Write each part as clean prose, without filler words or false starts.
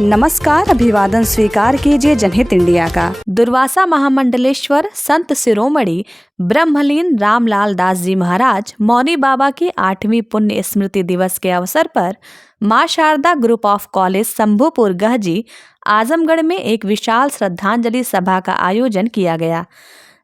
नमस्कार, अभिवादन स्वीकार कीजिए जनहित इंडिया का। दुर्वासा महामंडलेश्वर संत शिरोमणि ब्रह्मलीन रामलाल दास जी महाराज मौनी बाबा की 8वीं पुण्य स्मृति दिवस के अवसर पर Maa Sharda group of college Shambhupur Gahji Azamgarh में एक विशाल श्रद्धांजलि सभा का आयोजन किया गया,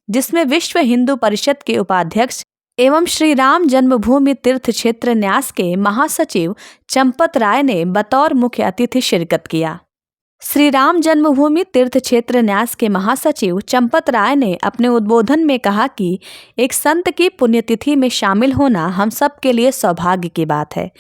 जिसमें विश्व हिंदू परिषद के उपाध्यक्ष एवं श्री राम जन्मभूमि तीर्थ क्षेत्र न्यास के महासचिव चंपत राय ने बतौर मुख्य अतिथि शिरकत किया। श्री राम जन्मभूमि तीर्थ क्षेत्र न्यास के महासचिव चंपत राय ने अपने उद्बोधन में कहा कि एक संत की पुण्यतिथि में शामिल होना हम सब के लिए सौभाग्य की बात है।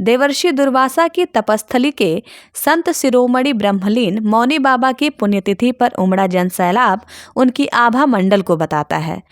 देवर्षि दुर्वासा की तपस्थली के संत शिरोमणि ब्रह्मलीन मौनी बाबा की पुण्यतिथि पर उमड़ा जनसैलाब उनकी आभा मंडल को बताता है।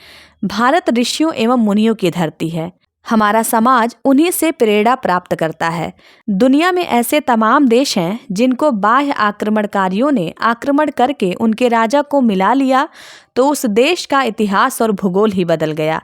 भारत ऋषियों एवं मुनियों की धरती है। हमारा समाज उन्हीं से प्रेरणा प्राप्त करता है। दुनिया में ऐसे तमाम देश हैं जिनको बाह्य आक्रमणकारियों ने आक्रमण करके उनके राजा को मिला लिया तो उस देश का इतिहास और भूगोल ही बदल गया।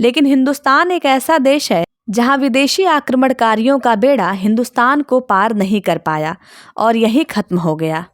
लेकिन हिंदुस्तान एक ऐसा देश है जहां विदेशी आक्रमणकारियों का बेड़ा हिंदुस्तान को पार नहीं कर पाया और यही खत्म हो गया।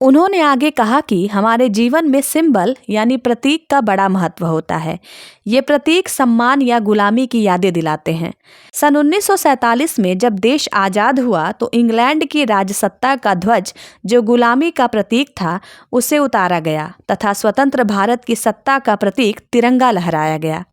उन्होंने आगे कहा कि हमारे जीवन में सिंबल यानी प्रतीक का बड़ा महत्व होता है। ये प्रतीक सम्मान या गुलामी की यादें दिलाते हैं। सन 1947 में जब देश आज़ाद हुआ तो इंग्लैंड की राजसत्ता का ध्वज जो गुलामी का प्रतीक था उसे उतारा गया तथा स्वतंत्र भारत की सत्ता का प्रतीक तिरंगा लहराया गया।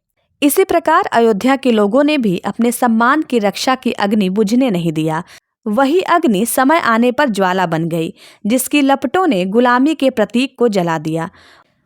इसी प्रकार अयोध्या के लोगों ने भी अपने सम्मान की रक्षा की अग्नि बुझने नहीं दिया। वही अग्नि समय आने पर ज्वाला बन गई, जिसकी लपटों ने गुलामी के प्रतीक को जला दिया।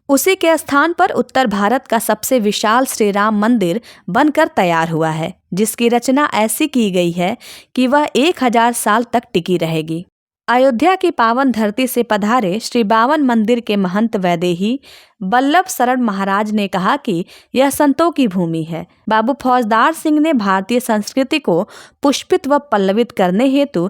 उसी के स्थान पर उत्तर भारत का सबसे विशाल श्री राम मंदिर बनकर तैयार हुआ है, जिसकी रचना ऐसी की गई है कि वह 1000 साल तक टिकी रहेगी। अयोध्या की पावन धरती से पधारे श्री बावन मंदिर के महंत वैदेही बल्लभ शरण महाराज ने कहा कि यह संतों की भूमि है। बाबू फौजदार सिंह ने भारतीय संस्कृति को पुष्पित व पल्लवित करने हेतु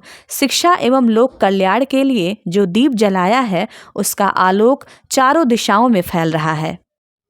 शिक्षा एवं लोक कल्याण के लिए जो दीप जलाया है उसका आलोक चारों दिशाओं में फैल रहा है।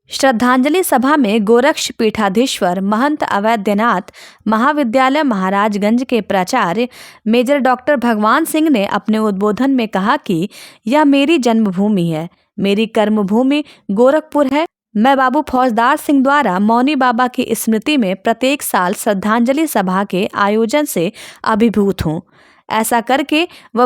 श्रद्धांजलि सभा में गोरक्ष पीठाधीश्वर महंत अवैधनाथ महाविद्यालय महाराजगंज के प्राचार्य मेजर डॉक्टर भगवान सिंह ने अपने उद्बोधन में कहा कि यह मेरी जन्मभूमि है, मेरी कर्मभूमि गोरखपुर है। मैं बाबू फौजदार सिंह द्वारा मौनी बाबा की स्मृति में प्रत्येक साल श्रद्धांजलि सभा के आयोजन से अभिभूत हूँ। ऐसा करके वह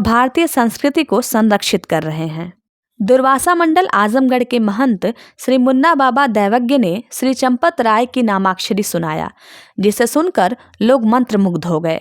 भारतीय संस्कृति को संरक्षित कर रहे हैं। दुर्वासा मंडल आजमगढ़ के महंत श्री मुन्ना बाबा दैवज्ञ ने श्री चंपत राय की नामाक्षरी सुनाया, जिसे सुनकर लोग मंत्रमुग्ध हो गए।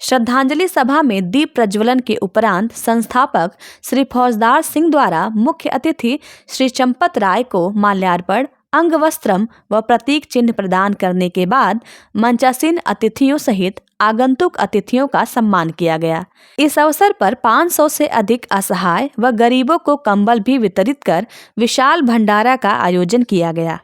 श्रद्धांजलि सभा में दीप प्रज्वलन के उपरांत संस्थापक श्री फौजदार सिंह द्वारा मुख्य अतिथि श्री चंपत राय को माल्यार्पण, अंग वस्त्रम व प्रतीक चिन्ह प्रदान करने के बाद मंचासीन अतिथियों सहित आगंतुक अतिथियों का सम्मान किया गया। इस अवसर पर 500 से अधिक असहाय व गरीबों को कंबल भी वितरित कर विशाल भंडारा का आयोजन किया गया।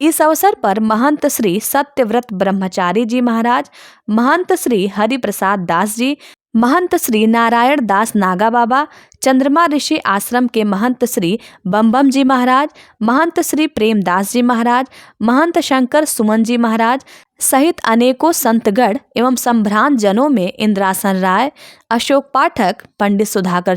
इस अवसर पर महंत श्री सत्यव्रत ब्रह्मचारी जी महाराज, महंत श्री हरिप्रसाद दास जी, महंत श्री नारायण दास नागा बाबा, चंद्रमा ऋषि आश्रम के महंत श्री बम जी महाराज, महंत श्री प्रेमदास जी महाराज, महंत शंकर सुमन जी महाराज सहित अनेकों संतगण एवं संभ्रांत जनों में इंद्रासन राय, अशोक पाठक, पंडित सुधाकर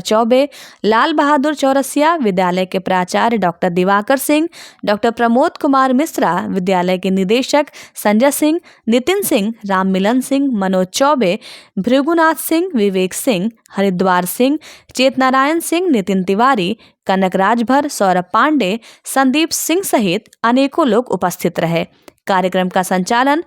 चौबे, लाल बहादुर चौरसिया विद्यालय के प्राचार्य डॉक्टर दिवाकर सिंह, डॉक्टर प्रमोद कुमार मिश्रा विद्यालय के निदेशक संजय सिंह, नितिन सिंह, राम मिलन सिंह, मनोज चौबे, भृगुनाथ सिंह, विवेक सिंह, हरिद्वार सिंह, चेतनारायण सिंह, नितिन तिवारी, कनक राजभर, सौरभ पांडे, संदीप सिंह सहित अनेकों लोग उपस्थित रहे। कार्यक्रम का संचालन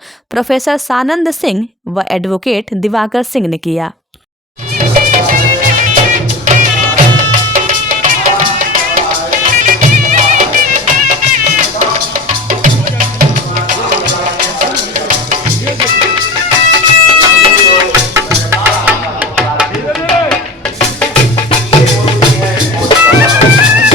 प्रोफेसर सानंद सिंह व एडवोकेट दिवाकर सिंह ने किया।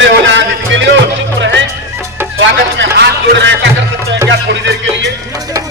खड़े हो जाए अतिथि के लिए और चुप रहे। स्वागत में हाथ जोड़ रहे, ऐसा कर सकते हैं क्या थोड़ी देर के लिए?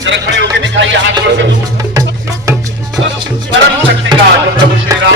जरा खड़े होकर दिखाइए हाथ जोड़ के। परम शक्ति का जो प्रभु श्री राम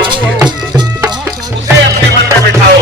उसे अपने मन में बिठाओ।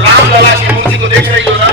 रामलला की मूर्ति को देख रही हो ना,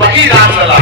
वही रामलला,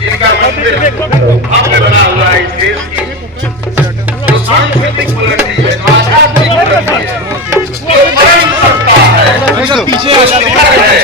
इनका मंदिर भव्य बना हुआ है इस देश की। जो सांस्कृतिक बुलंदी है, जो आध्यात्मिक बुलंदी है, जो परम सत्ता है, जो शिखर है,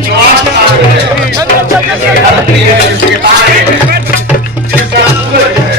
जो आसमान है, जिसकी धरती है, जिसके तारे हैं, जिसका सूरज है,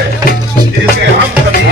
जिसके हम सभी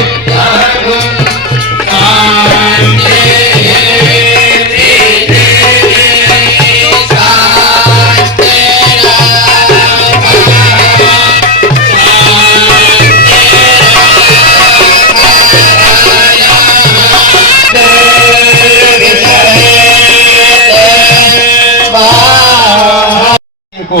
को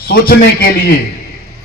सोचने के लिए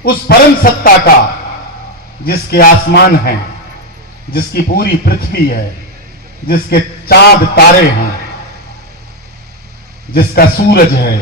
उस परम सत्ता का, जिसके आसमान हैं, जिसकी पूरी पृथ्वी है, जिसके चांद तारे हैं, जिसका सूरज है,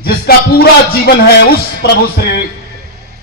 जिसका पूरा जीवन है, उस प्रभु श्री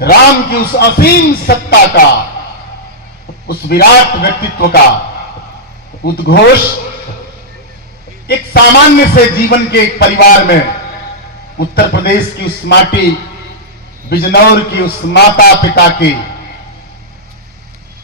राम की उस असीम सत्ता का, उस विराट व्यक्तित्व का उद्घोष एक सामान्य से जीवन के एक परिवार में, उत्तर प्रदेश की उस माटी, बिजनौर की उस माता पिता के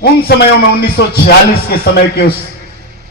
उन समयों में 1946 के समय के उस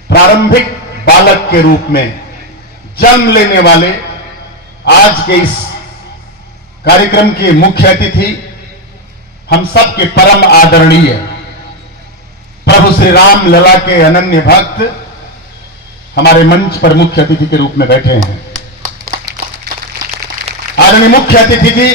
प्रारंभिक बालक के रूप में जन्म लेने वाले आज के इस कार्यक्रम के मुख्य अतिथि, हम सब के परम आदरणीय प्रभु श्री राम लला के अनन्य भक्त हमारे मंच पर मुख्य अतिथि के रूप में बैठे हैं। आदरणीय मुख्य अतिथि जी,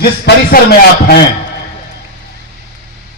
जिस परिसर में आप हैं,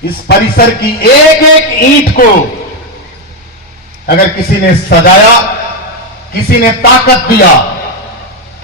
इस परिसर की एक एक ईंट को अगर किसी ने सजाया, किसी ने ताकत दिया,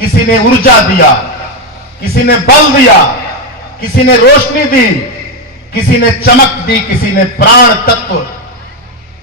किसी ने ऊर्जा दिया, किसी ने बल दिया, किसी ने रोशनी दी, किसी ने चमक दी, किसी ने प्राण तत्व,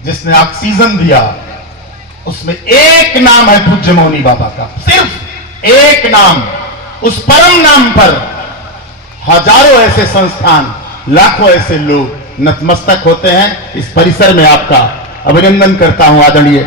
जिसने ऑक्सीजन दिया, उसमें एक नाम है पूज्य मौनी बाबा का। सिर्फ एक नाम, उस परम नाम पर हजारों ऐसे संस्थान, लाखों ऐसे लोग नतमस्तक होते हैं। इस परिसर में आपका अभिनंदन करता हूं आदरणीय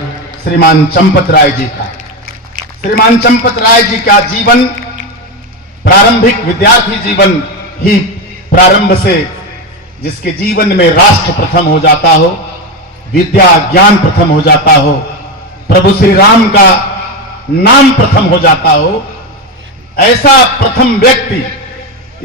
श्रीमान चंपत राय जी का। श्रीमान चंपत राय जी का जीवन, प्रारंभिक विद्यार्थी जीवन ही प्रारंभ से, जिसके जीवन में राष्ट्र प्रथम हो जाता हो, विद्या ज्ञान प्रथम हो जाता हो, प्रभु श्री राम का नाम प्रथम हो जाता हो, ऐसा प्रथम व्यक्ति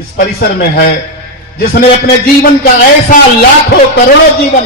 इस परिसर में है जिसने अपने जीवन का ऐसा लाखों करोड़ों जीवन,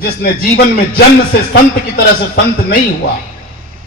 जिसने जीवन में जन्म से संत की तरह से संत नहीं हुआ,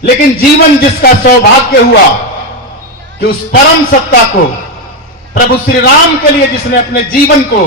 लेकिन जीवन जिसका सौभाग्य हुआ कि उस परम सत्ता को, प्रभु श्री राम के लिए जिसने अपने जीवन को,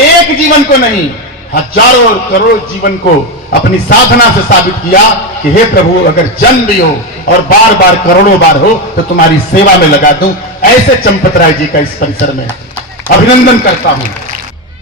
एक जीवन को नहीं, हजारों और करोड़ जीवन को अपनी साधना से साबित किया कि हे प्रभु, अगर जन्म भी हो और बार बार करोड़ों बार हो तो तुम्हारी सेवा में लगा दूं। ऐसे चंपत राय जी का इस परिसर में अभिनंदन करता हूं।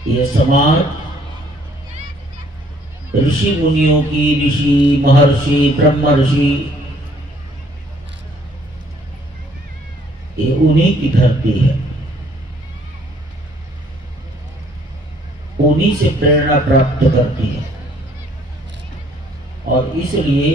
ये समाज ऋषि मुनियों की, ऋषि महर्षि ब्रह्म ऋषि, ये उन्हीं की धरती है, उन्हीं से प्रेरणा प्राप्त करती है और इसलिए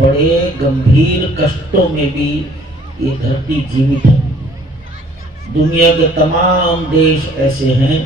बड़े गंभीर कष्टों में भी ये धरती जीवित है। दुनिया के तमाम देश ऐसे हैं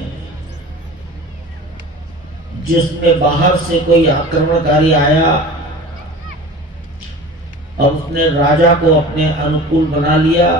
जिसमें बाहर से कोई आक्रमणकारी आया और उसने राजा को अपने अनुकूल बना लिया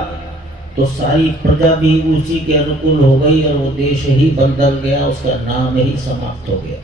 तो सारी प्रजा भी उसी के अनुकूल हो गई और वो देश ही बदल गया, उसका नाम ही समाप्त हो गया।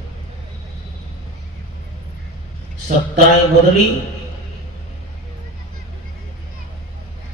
सत्ताएं बदली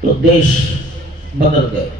तो देश बदल गए,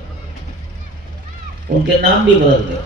उनके नाम भी बदल गए,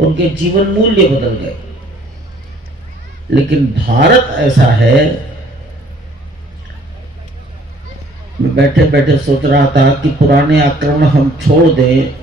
उनके जीवन मूल्य बदल गए। लेकिन भारत ऐसा है मैं बैठे बैठे सोच रहा था कि पुराने आक्रमण हम छोड़ दें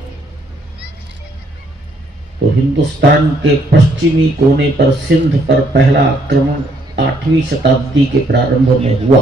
तो हिंदुस्तान के पश्चिमी कोने पर सिंध पर पहला आक्रमण 8वीं शताब्दी के प्रारंभ में हुआ।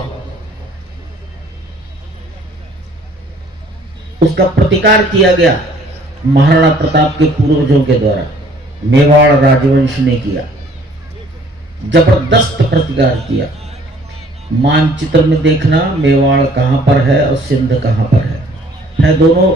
उसका प्रतिकार किया गया महाराणा प्रताप के पूर्वजों के द्वारा, मेवाड़ राजवंश ने किया, जबरदस्त प्रतिकार किया। मानचित्र में देखना मेवाड़ कहां पर है और सिंध कहां पर है दोनों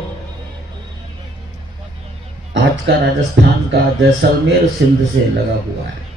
आज का राजस्थान का जैसलमेर सिंध से लगा हुआ है।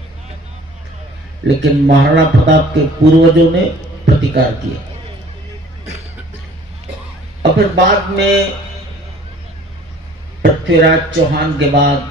लेकिन महाराणा प्रताप के पूर्वजों ने प्रतिकार किया। और फिर बाद में पृथ्वीराज चौहान के बाद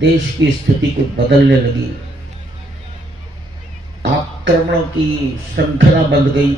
देश की स्थिति कुछ बदलने लगी, आक्रमणों की श्रृंखला बंध गई।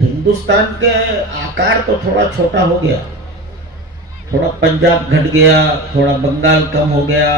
हिंदुस्तान के आकार तो थोड़ा छोटा हो गया, थोड़ा पंजाब घट गया, थोड़ा बंगाल कम हो गया,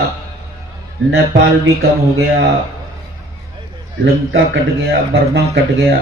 नेपाल भी कम हो गया, लंका कट गया, बर्मा कट गया,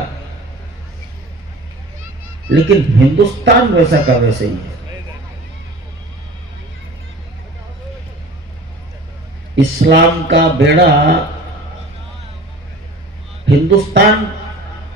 लेकिन हिंदुस्तान वैसा का वैसे ही है। इस्लाम का बेड़ा हिंदुस्तान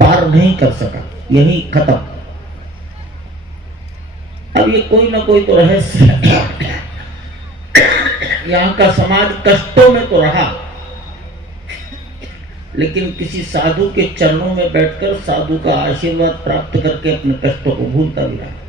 पार नहीं कर सका, यही खत्म। अब ये कोई ना कोई तो रहस्य यहाँ का समाज कष्टों में तो रहा, लेकिन किसी साधु के चरणों में बैठकर साधु का आशीर्वाद प्राप्त करके अपने कष्टों को भूलता भी रहा।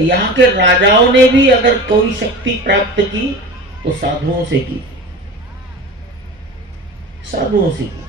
यहाँ के राजाओं ने भी अगर कोई शक्ति प्राप्त की तो साधुओं से की, साधुओं से की।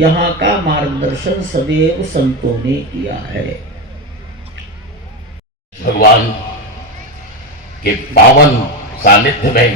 यहाँ का मार्गदर्शन सदैव संतों ने किया है। भगवान के पावन सानिध्य में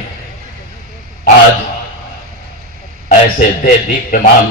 आज ऐसे दे दीप्यमान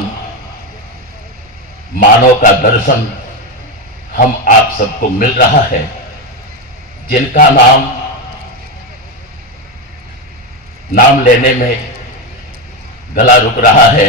मानव का दर्शन हम आप सबको मिल रहा है, जिनका नाम लेने में गला रुक रहा है।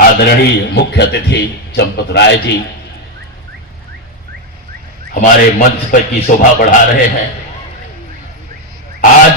आदरणीय मुख्य अतिथि चंपत राय जी हमारे मंच पर की शोभा बढ़ा रहे हैं। आज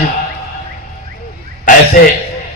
ऐसे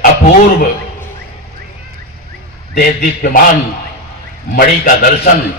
अपूर्व दीप्यमान मणि का दर्शन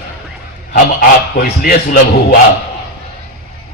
हम आपको इसलिए सुलभ हुआ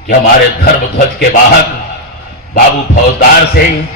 कि हमारे धर्म ध्वज के वाहक बाबू फौजदार सिंह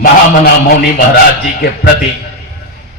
महामना मौनी महाराज जी के प्रति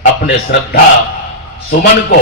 अपने श्रद्धा सुमन को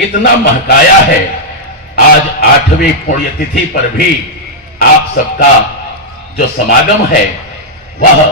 इतना महकाया है। आज 8वीं पुण्यतिथि पर भी आप सबका जो समागम है वह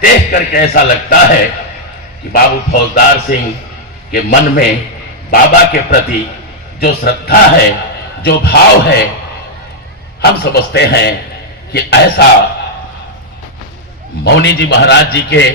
देख करके ऐसा लगता है कि बाबू फौजदार सिंह के मन में बाबा के प्रति जो श्रद्धा है, जो भाव है, हम समझते हैं कि ऐसा मौनी जी महाराज जी के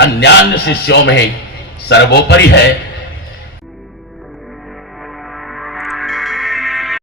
अन्यान्य शिष्यों में सर्वोपरि है।